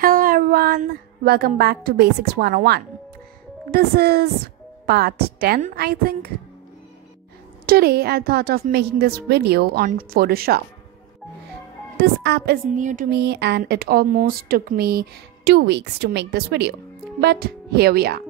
Hello everyone, welcome back to Basics 101. This is part 10, I think. Today I thought of making this video on Photoshop. This app is new to me and it almost took me 2 weeks to make this video. But here we are.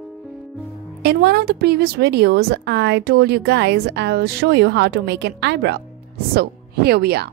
In one of the previous videos, I told you guys I'll show you how to make an eyebrow. So here we are.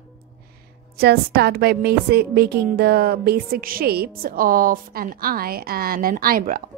Just start by making the basic shapes of an eye and an eyebrow.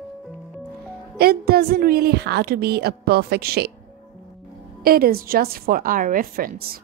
It doesn't really have to be a perfect shape. It is just for our reference.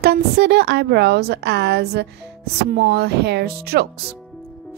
Consider eyebrows as small hair strokes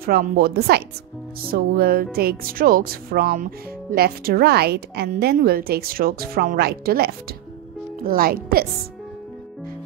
from both the sides. So we'll take strokes from left to right and then we'll take strokes from right to left, like this.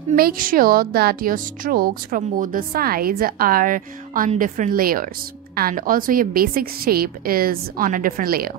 Make sure that your strokes from both the sides are on different layers and also your basic shape is on a different layer.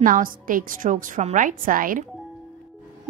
Now take strokes from right side.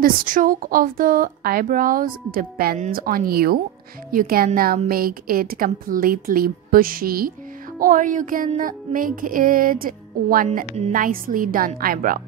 The stroke of the eyebrows depends on you. You can make it completely bushy or you can make it one nicely done eyebrow.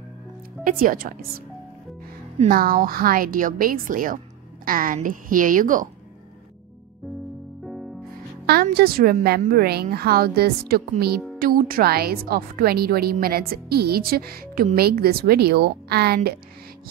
It's your choice. Now hide your base layer. And here you go. I'm just remembering how this took me 2 tries of 20 minutes each to make this video, and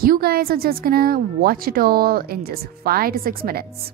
you guys are just gonna watch it all in just 5 to 6 minutes.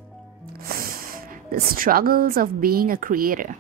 The struggles of being a creator.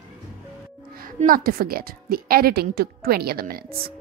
Not to forget, the editing took 20 other minutes.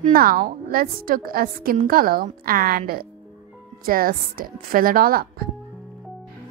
Now let's take a skin color and just fill it all up.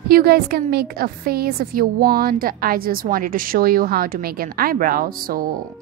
You guys can make a face if you want. I just wanted to show you how to make an eyebrow, so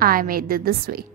I made it this way.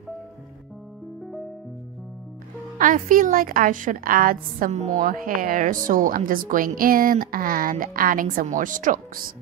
I feel like I should add some more hair, so I'm just going in and adding some more strokes.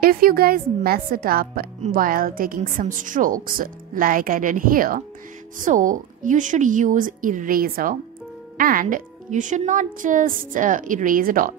If you guys mess it up while taking some strokes like I did here, so you should use eraser and you should not just erase it all.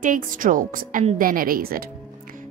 Take strokes and then erase it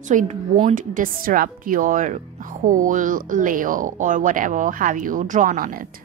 so it won't disrupt your whole layer or whatever have you drawn on it.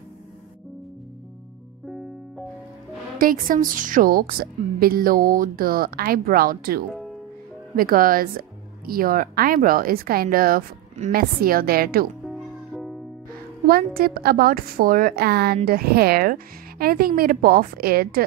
Take some strokes below the eyebrow too, because your eyebrow is kind of messier there too. One tip about fur and hair: anything made up of it,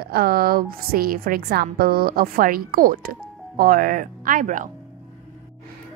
say for example a furry coat or eyebrow,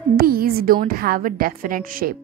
these don't have a definite shape.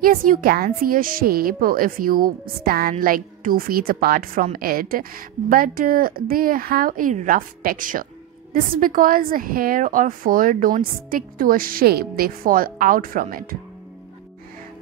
Yes, you can see a shape if you stand like 2 feet apart from it, but they have a rough texture. This is because hair or fur don't stick to a shape, they fall out from it.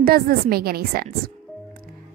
Does this make any sense?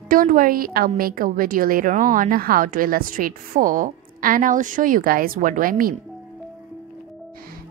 Don't worry, I'll make a video later on how to illustrate fur and I'll show you guys what do I mean.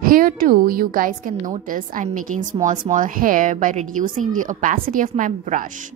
Here too, you guys can notice I'm making small hair by reducing the opacity of my brush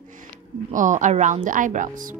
around the eyebrows.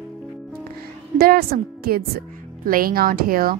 There are some kids playing out here.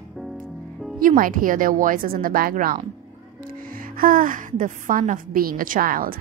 You might hear their voices in the background. The fun of being a child.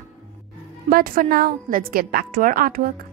But for now, let's get back to our artwork.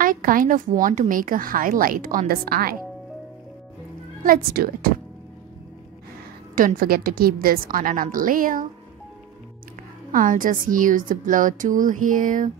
I kind of want to make a highlight on this eye. Let's do it. Don't forget to keep this on another layer. I'll just use the blur tool here.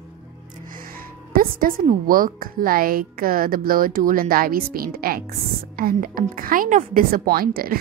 This doesn't work like the blur tool in the Ivy's Paint X, and I'm kind of disappointed.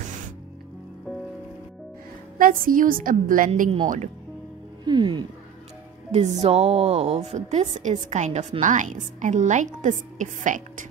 Let's use a blending mode. Dissolve. This is kind of nice. I like this effect.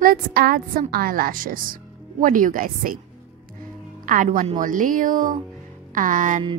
Let's add some eyelashes. What do you guys say? Add one more layer and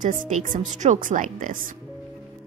just take some strokes like this.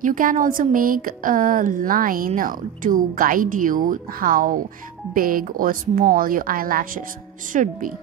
You can also make a line to guide you how big or small your eyelashes should be.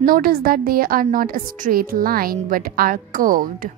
Notice that they are not a straight line but are curved.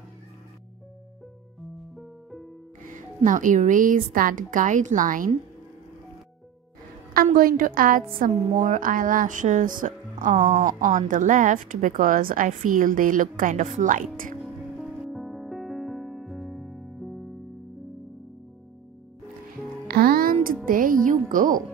Now erase that guideline. I'm going to add some more eyelashes on the left because I feel they look kind of light. And there you go.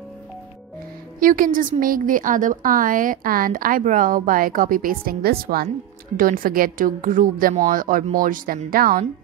You can just make the other eye and eyebrow by copy pasting this one. Don't forget to group them all or merge them down.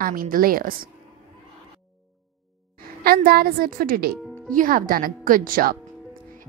The layers. And that is it for today. You have done a good job.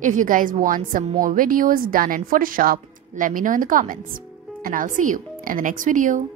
If you guys want some more videos done in Photoshop, let me know in the comments. And I'll see you in the next video.